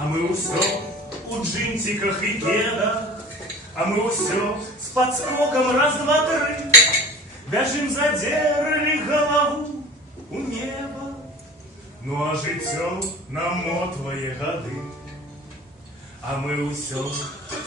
А мы усё у джинсиках и кедах, а мы усё с подскоком раз, два, три. Бяжим задерли голову у неба. Ну а жыццё нам мотвае гады. А мы усё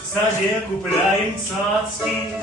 сабе купляем цацкі,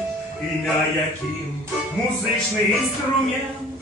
імя якім музычны інструмент.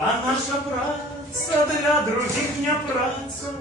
А наша праца для других не праца,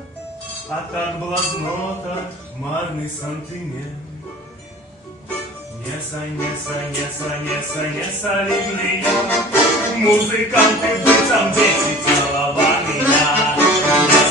а так блазнота марный сантимент. Не солидные музыканты, быцам дети целованные. Не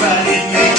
солидные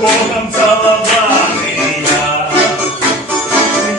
Богом целованные.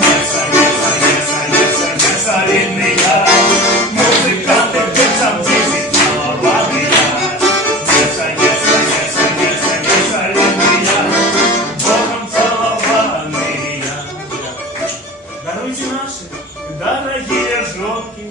Не солидные музыканты, быцам дети целованные. Не солидные Богом целованные. Даруйте наши дорогие жопки,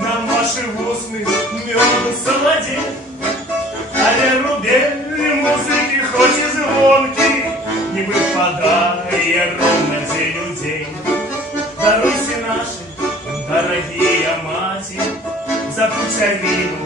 нам ваши вусны меду солодеть. Але рубель музыки хоть и звонки не выпадая ровно день у день. Даруйте наши дорогие мати за путевину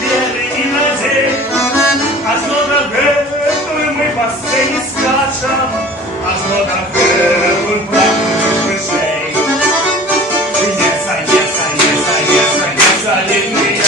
веры и надежд. Аж до гэтую мы по сцене скачем, аж до гэтую прагнем вышей. Не солидные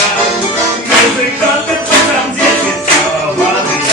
музыканты, быцам дети целованные.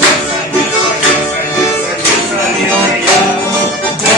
Не солидные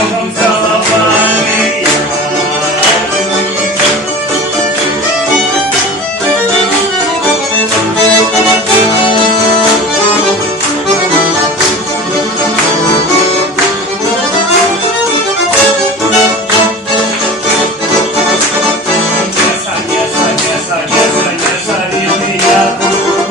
Богом целованные.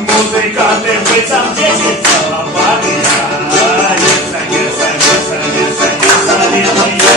Музыканты, быцам дети целованные. Не солидные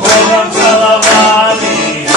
Богом целованные.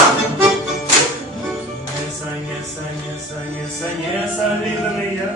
Не солидные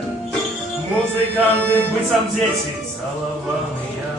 музыканты, быцам дети целованные.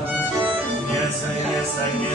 Не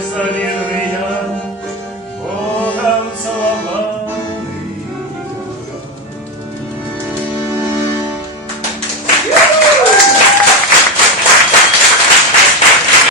солидные